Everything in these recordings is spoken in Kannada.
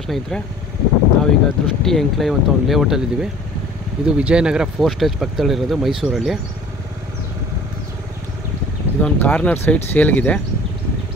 ಸ್ನೇಹಿತರೆ, ನಾವೀಗ ದೃಷ್ಟಿ ಎನ್ಕ್ಲೇವ್ ಅಂತ ಒಂದು ಲೇಔಟಲ್ಲಿದ್ದೀವಿ. ಇದು ವಿಜಯನಗರ 4 ಸ್ಟೇಜ್ ಪಕ್ಕದಲ್ಲಿರೋದು, ಮೈಸೂರಲ್ಲಿ. ಇದೊಂದು ಕಾರ್ನರ್ ಸೈಟ್ ಸೇಲ್ಗಿದೆ.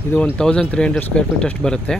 ಇದು ಒಂದು 1300 ಸ್ಕ್ವೇರ್ ಫೀಟ್ ಅಷ್ಟು ಬರುತ್ತೆ.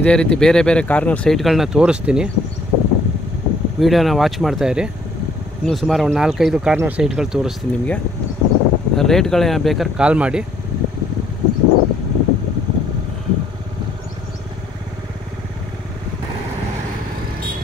ಇದೇ ರೀತಿ ಬೇರೆ ಬೇರೆ ಕಾರ್ನರ್ ಸೈಟ್ಗಳನ್ನ ತೋರಿಸ್ತೀನಿ, ವಿಡಿಯೋನ ವಾಚ್ ಮಾಡ್ತಾಯಿರಿ. ಇನ್ನೂ ಸುಮಾರು ಒಂದು 4-5 ಕಾರ್ನರ್ ಸೈಟ್ಗಳು ತೋರಿಸ್ತೀನಿ ನಿಮಗೆ. ರೇಟ್ಗಳೇನು ಬೇಕಾದ್ರೆ ಕಾಲ್ ಮಾಡಿ.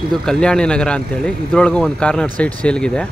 ಇದು ಕಲ್ಯಾಣಿ ನಗರ ಅಂಥೇಳಿ, ಇದರೊಳಗೂ ಒಂದು ಕಾರ್ನರ್ ಸೈಟ್ ಸೇಲ್ಗಿದೆ,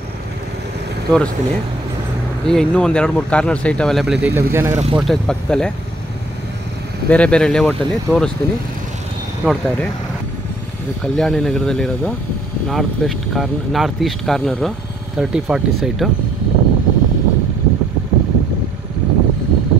ತೋರಿಸ್ತೀನಿ. ಈಗ ಇನ್ನೂ ಒಂದು 2-3 ಕಾರ್ನರ್ ಸೈಟ್ ಅವೈಲೇಬಲ್ ಇದೆ. ಇಲ್ಲ ವಿಜಯನಗರ 4 ಸ್ಟೇಜ್ ಪಕ್ಕದಲ್ಲೇ ಬೇರೆ ಬೇರೆ ಲೇಔಟಲ್ಲಿ ತೋರಿಸ್ತೀನಿ, ನೋಡ್ತಾಯಿರಿ. ಇದು ಕಲ್ಯಾಣಿ ನಗರದಲ್ಲಿರೋದು ನಾರ್ತ್ ಈಸ್ಟ್ ಕಾರ್ನರು 30-40 ಸೈಟು.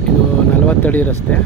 ಇದು 40 ಅಡಿ ರಸ್ತೆ,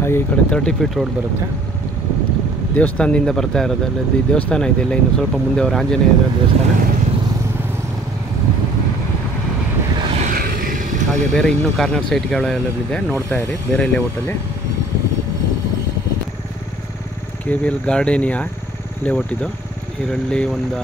ಹಾಗೆ ಈ ಕಡೆ 30 ಫೀಟ್ ರೋಡ್ ಬರುತ್ತೆ. ದೇವಸ್ಥಾನದಿಂದ ಬರ್ತಾ ಇರೋದು, ಅಲ್ಲಿ ದೇವಸ್ಥಾನ ಇದೆ, ಇಲ್ಲ ಇನ್ನು ಸ್ವಲ್ಪ ಮುಂದೆ ಅವರು ಆಂಜನೇಯ ದೇವಸ್ಥಾನ. ಹಾಗೆ ಬೇರೆ ಇನ್ನೂ ಕಾರ್ನರ್ ಸೈಟ್ಗಳೆಲ್ಲವಿದೆ, ನೋಡ್ತಾ ಇರಿ ಬೇರೆ ಲೇಔಟಲ್ಲಿ. KVL ಗಾರ್ಡೇನಿಯಾ ಲೇಔಟ್ ಇದು. ಇದರಲ್ಲಿ ಒಂದು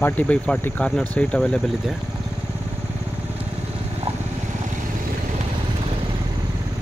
40x40 ಕಾರ್ನರ್ ಸೈಟ್ ಅವೈಲೇಬಲ್ ಇದೆ.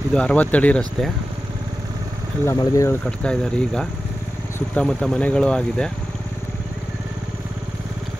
ಇದು 60 ಅಡಿ ರಸ್ತೆ, ಎಲ್ಲ ಮಳಿಗೆಗಳು ಕಟ್ತಾ ಇದ್ದಾರೆ. ಈಗ ಸುತ್ತಮುತ್ತ ಮನೆಗಳು ಆಗಿದೆ.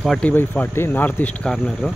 40x40 north East corner.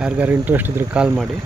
ಯಾರಿಗಾರು ಇಂಟ್ರೆಸ್ಟ್ ಇದ್ದರೆ ಕಾಲ್ ಮಾಡಿ.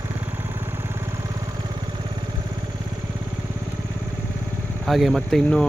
ಹಾಗೆ ಮತ್ತೆ ಇನ್ನೂ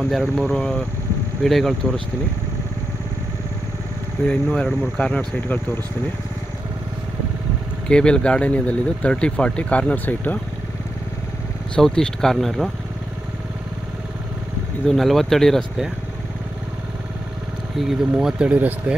ಒಂದು 2-3 ವಿಡಿಯೋಗಳು ತೋರಿಸ್ತೀನಿ. ಇನ್ನೂ 2-3 ಕಾರ್ನರ್ ಸೈಟ್ಗಳು ತೋರಿಸ್ತೀನಿ. KVL ಗಾರ್ಡೇನಿಯಾದಲ್ಲಿದ್ದು 30-40 corner site, south East corner. ಇದು 40 ಅಡಿ ರಸ್ತೆ, ಈಗ ಇದು 30 ಅಡಿ ರಸ್ತೆ.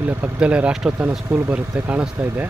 ಇಲ್ಲ ಪಕ್ಕದಲ್ಲೇ ರಾಷ್ಟ್ರೋತ್ಥಾನ ಸ್ಕೂಲ್ ಬರುತ್ತೆ, ಕಾಣಿಸ್ತಾ ಇದೆ.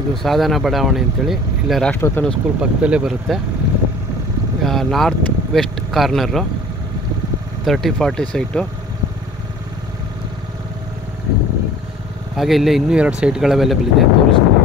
ಇದು ಸಾಧನ ಬಡಾವಣೆ ಅಂತೇಳಿ, ಇಲ್ಲ ರಾಷ್ಟ್ರೋತ್ಥಾನ ಸ್ಕೂಲ್ ಪಕ್ಕದಲ್ಲೇ ಬರುತ್ತೆ. North west corner 30-40 site. ಹಾಗೆ ಇಲ್ಲೇ ಇನ್ನೂ 2 ಸೈಟ್ಗಳು ಅವೈಲೇಬಲ್ ಇದೆ, ತೋರಿಸ್ತೀನಿ.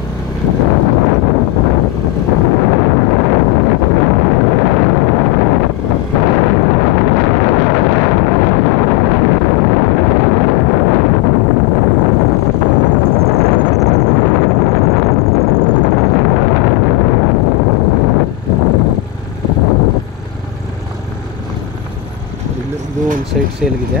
ಇದು ಒಂದು ಸೈಟ್ ಸೇಲ್ಗಿದೆ,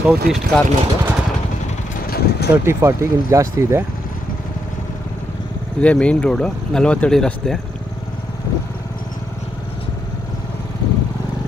ಸೌತ್ ಈಸ್ಟ್ ಕಾರ್ನರು 30-40 ಗಿಂತ ಜಾಸ್ತಿ ಇದೆ. ಇದೇ ಮೇನ್ ರೋಡು, 40 ಅಡಿ ರಸ್ತೆ.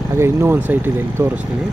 ಹಾಗೆ ಇನ್ನೂ ಒಂದು ಸೈಟ್ ಇದೆ, ಇಲ್ಲಿ ತೋರಿಸ್ತೀನಿ.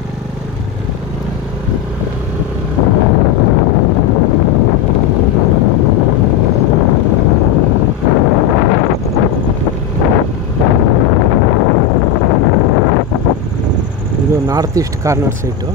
ಇದು ನಾರ್ತ್ ಈಸ್ಟ್ ಕಾರ್ನರ್ ಸೈಟು.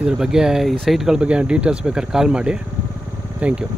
ಇದ್ರ ಬಗ್ಗೆ, ಈ ಸೈಟ್ಗಳ ಬಗ್ಗೆ ಡೀಟೇಲ್ಸ್ ಬೇಕಾದ್ರೆ ಕಾಲ್ ಮಾಡಿ. Thank you.